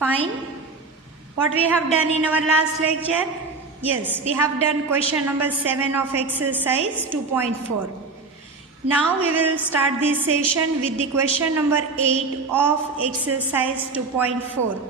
Fine. What we have done in our last lecture? Yes, we have done question number 7 of exercise 2.4. Now we will start this session with the question number 8 of exercise 2.4.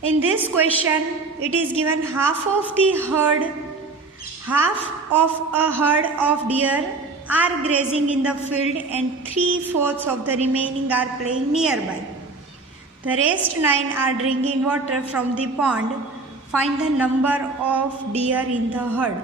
In this question, it is given half of a herd of deer are grazing in the field and 3/4 of the remaining are playing nearby. The rest 9 are drinking water from the pond. Find the number of deer in the herd.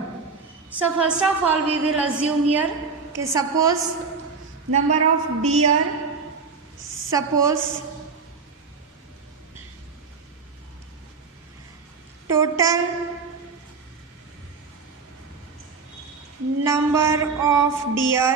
So first of all, we will assume here, okay, suppose number of deer, suppose total number of deer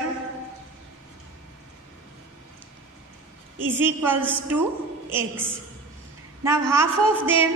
is equals to X. Now half of them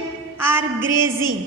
are grazing.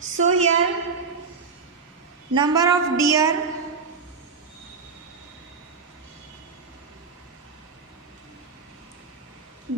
So here number of deer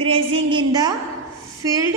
grazing in the field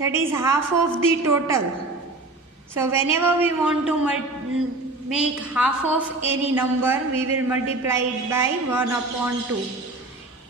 that is half of the total. So whenever we want to make half of any number, we will multiply it by 1/2.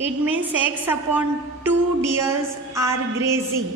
It means X upon 2 deers are grazing.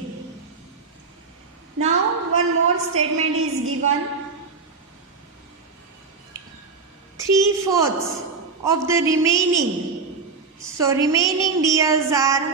Now one more statement is given. 3/4 of the remaining. So remaining deers are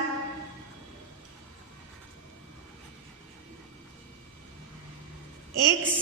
X,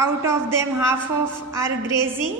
out of them half of are grazing.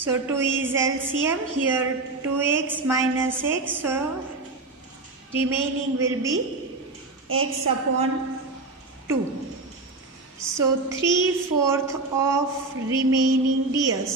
So 2 is LCM, here 2x minus x, so remaining will be x upon 2. So 3/4 of remaining deers,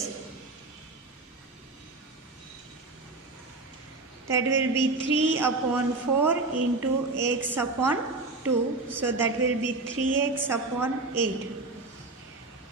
that will be 3/4 into x upon 2, so that will be 3x upon 8,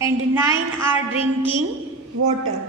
and 9 are drinking water.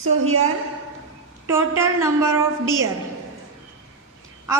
So here total number of deer,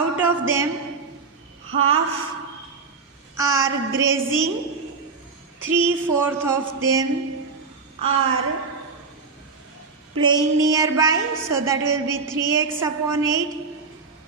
out of them half are grazing, 3/4 of them are playing nearby, so that will be 3x upon 8,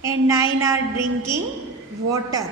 and 9 are drinking water.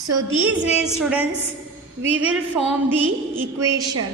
So these ways, students, we will form the equation.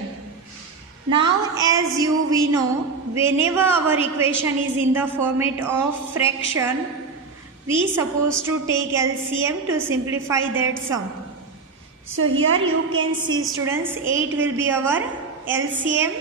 Now as we know, whenever our equation is in the format of fraction, we supposed to take LCM to simplify that sum. So here you can see, students, 8 will be our LCM.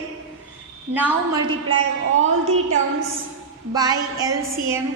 Now multiply all the terms by LCM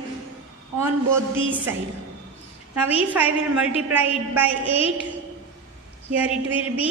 on both these sides. Now if I will multiply it by 8, here it will be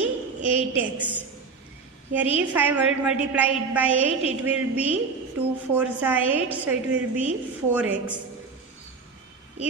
8x. Here if I will multiply it by 8, it will be 2 4s are 8, so it will be 4x.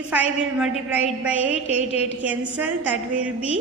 If I will multiply it by 8, 8 cancel, that will be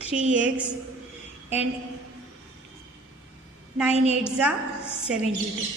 3x, and 9 8s are 72.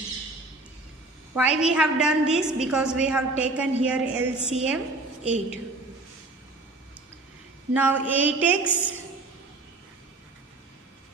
Why we have done this? Because we have taken here LCM 8. Now 8x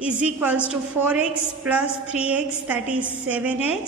is equals to 4x plus 3x, that is 7x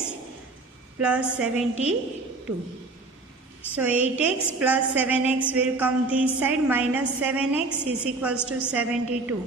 plus 72. So 8x plus 7x will come this side, minus 7x is equals to 72.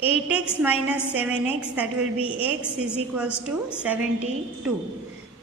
8x minus 7x, that will be x is equals to 72.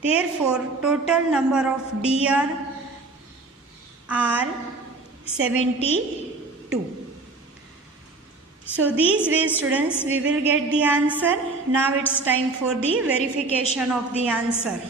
Therefore total number of deer are 72. So these ways, students, we will get the answer. Now it's time for the verification of the answer.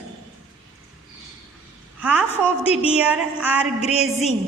Half of the deer are grazing.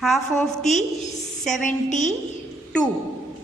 Half of the 72,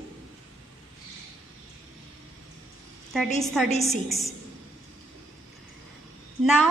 that is 36. Now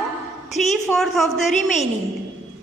3/4 of the remaining.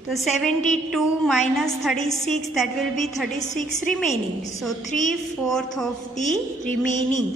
So 72 minus 36, that will be 36 remaining. So 3/4 of the remaining.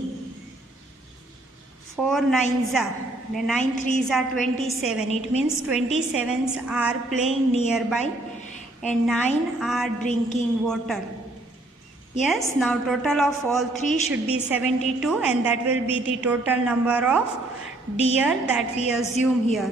4 9s are, 9 3s are 27. It means 27s are playing nearby and 9 are drinking water. Yes, now total of all 3 should be 72, and that will be the total number of deer that we assume here.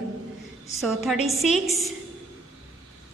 So 36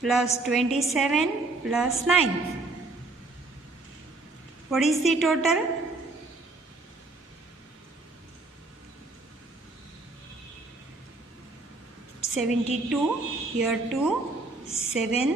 plus 27 plus 9. What is the total? (72) here 2, 7,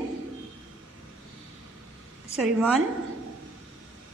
sorry 1,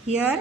here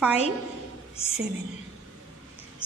5, 7.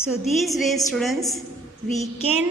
So these way, students, we can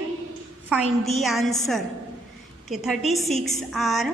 find the answer. Okay, 36 are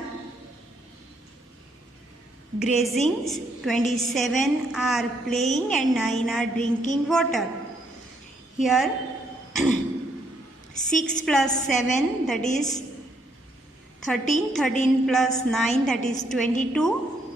grazing, 27 are playing and 9 are drinking water. Here 6 plus 7, that is 13, 13 plus 9, that is 22,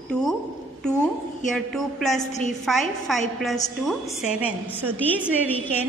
2, here 2 plus 3, 5, 5 plus 2, 7. So this way we can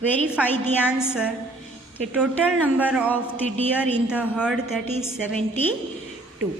verify the answer. The total number of the deer in the herd, that is 72.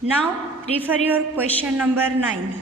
Now refer your question number 9.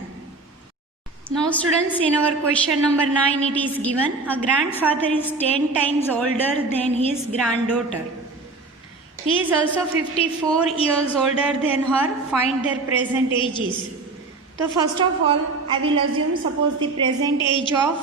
Now students, in our question number 9 it is given, a grandfather is 10 times older than his granddaughter. He is also 54 years older than her. Find their present ages. So first of all, I will assume, suppose the present age of,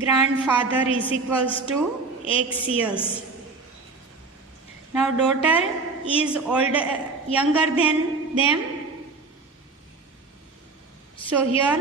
grandfather is equals to X years. Now daughter is younger than them. So here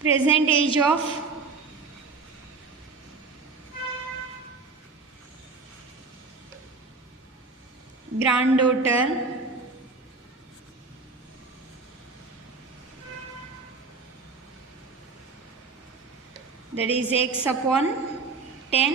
present age of granddaughter that is x upon 10.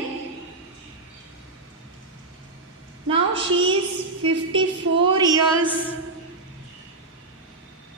Now she is 54 years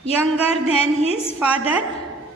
younger than his father.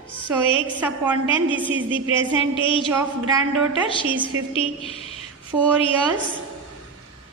So x upon 10, this is the present age of granddaughter. She is 54 years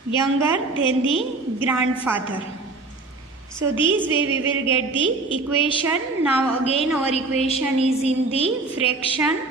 younger than the grandfather. So this way we will get the equation. Now again our equation is in the fraction.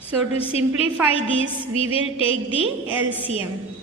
So to simplify this, we will take the LCM.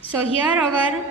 So here our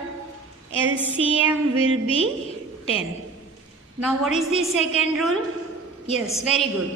LCM will be 10. Now what is the second rule? Yes, very good.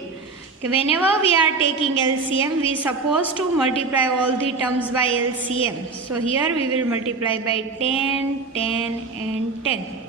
Okay, whenever we are taking LCM, we are supposed to multiply all the terms by LCM. So here we will multiply by 10, 10 and 10.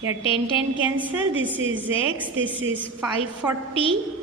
Here 10, 10 cancel. This is x, this is 540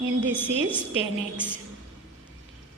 and this is 10x.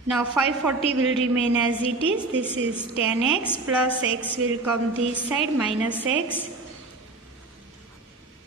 Now 540 will remain as it is. This is 10x plus x will come this side minus x.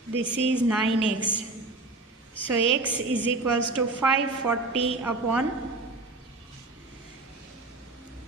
This is 9x. So x is equals to 540 upon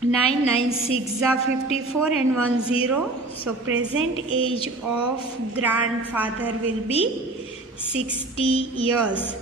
9, 9 6 are 54 and 1 0. So present age of grandfather will be 60 years.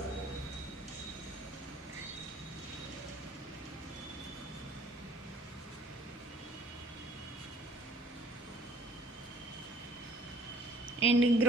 And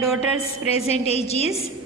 daughter's present age is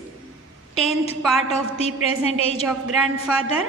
10th part of the present age of grandfather.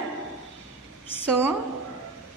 So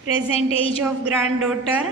present age of granddaughter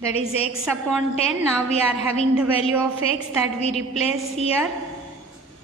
that is x upon 10. Now we are having the value of x that we replace here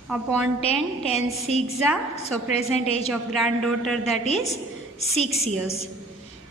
upon 10, 10 6 are. So present age of granddaughter, that is 6 years.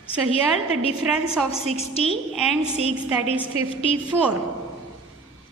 So here the difference of 60 and 6, that is 54.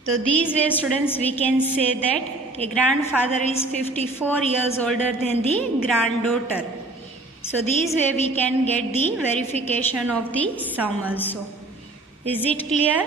So these way students we can say that a grandfather is 54 years older than the granddaughter. So these way we can get the verification of the sum also. Is it clear?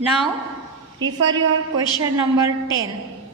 Now refer your question number 10.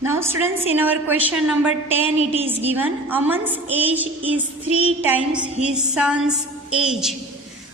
Now students, in our question number 10 it is given Aman's age is 3 times his son's age.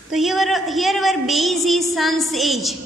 So here our base is son's age.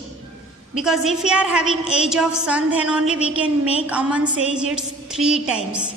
Because if we are having age of son, then only we can make Aman's age it's 3 times.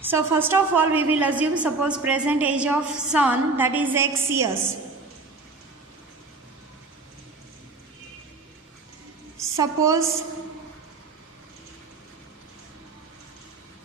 So first of all we will assume, suppose present age of son, that is x years. Suppose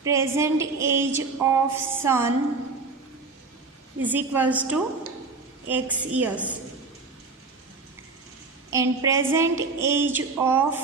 present age of son is equals to x years. And present age of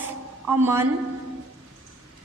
Aman,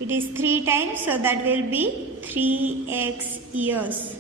it is 3 times, so that will be 3x years.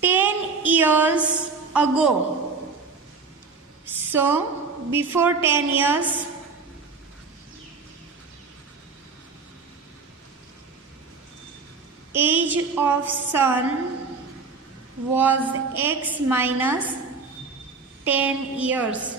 10 years ago. So before 10 years, age of son was x minus 10 years.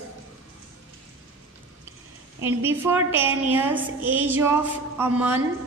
And before 10 years, age of Aman,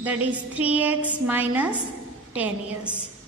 that is 3x minus 10 years.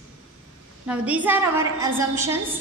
Now these are our assumptions.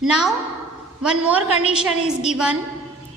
Now one more condition is given.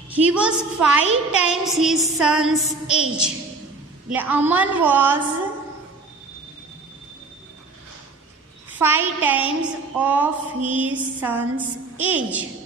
He was 5 times his son's age. Aman was 5 times of his son's age.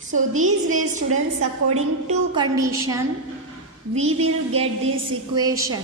So these way students, according to condition, we will get this equation.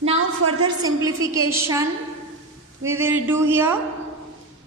Now further simplification we will do here,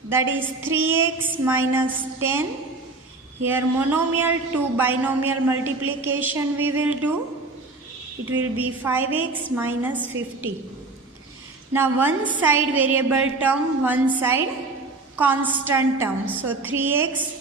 that is 3x minus 10. Here monomial to binomial multiplication we will do. It will be 5x minus 50. Now one side variable term, one side constant term. So 3x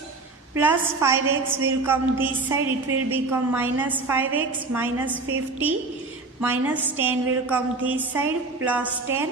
plus 5x will come this side, it will become minus 5x minus 50, minus 10 will come this side, plus 10.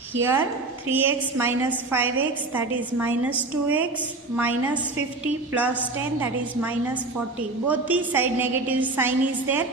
Here 3x minus 5x, that is minus 2x, minus 50 plus 10, that is minus 40. Both the side negative sign is there,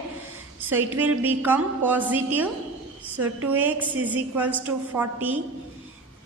so it will become positive. So 2x is equals to 40.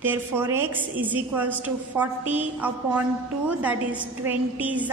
Therefore x is equals to 40 upon 2, that is 20.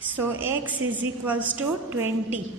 So x is equals to 20.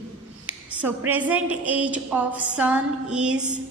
So present age of son is,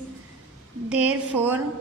therefore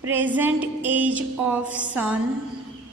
present age of son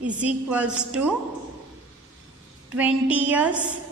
is equals to 20 years,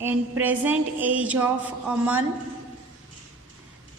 and present age of Aman,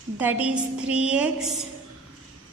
that is 3x,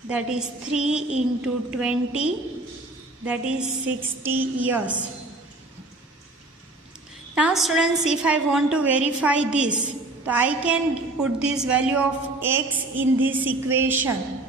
that is 3 into 20, that is 60 years. Now students, if I want to verify this, so I can put this value of x in this equation.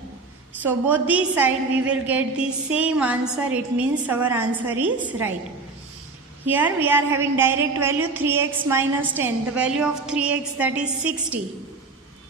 So both these sides we will get the same answer, it means our answer is right. Here we are having direct value 3x minus 10, the value of 3x, that is 60.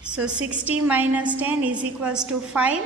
So 60 minus 10 is equals to 5.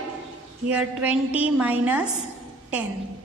Here 20 minus 10.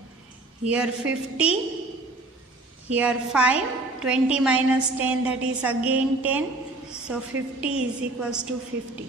Here 50. Here 5. 20 minus 10, that is again 10. So 50 is equals to 50.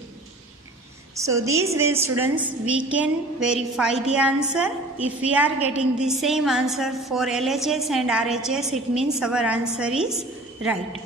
So these ways students, we can verify the answer. If we are getting the same answer for LHS and RHS, it means our answer is right.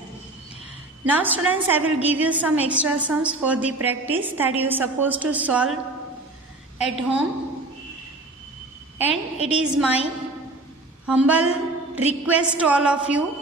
Now students, I will give you some extra sums for the practice that you are supposed to solve at home. And it is my humble request to all of you,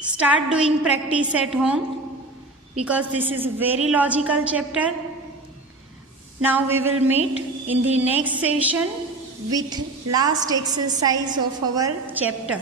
start doing practice at home, because this is a very logical chapter. Now we will meet in the next session with last exercise of our chapter.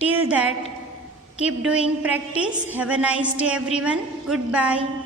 Till that, keep doing practice. Have a nice day everyone. Goodbye.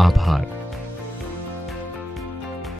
आभार।